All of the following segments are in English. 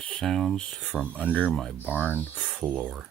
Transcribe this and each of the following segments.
Sounds from under my barn floor.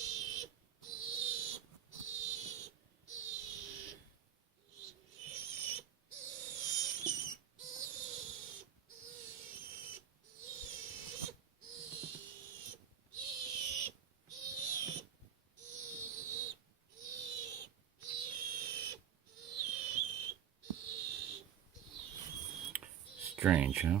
Strange, huh?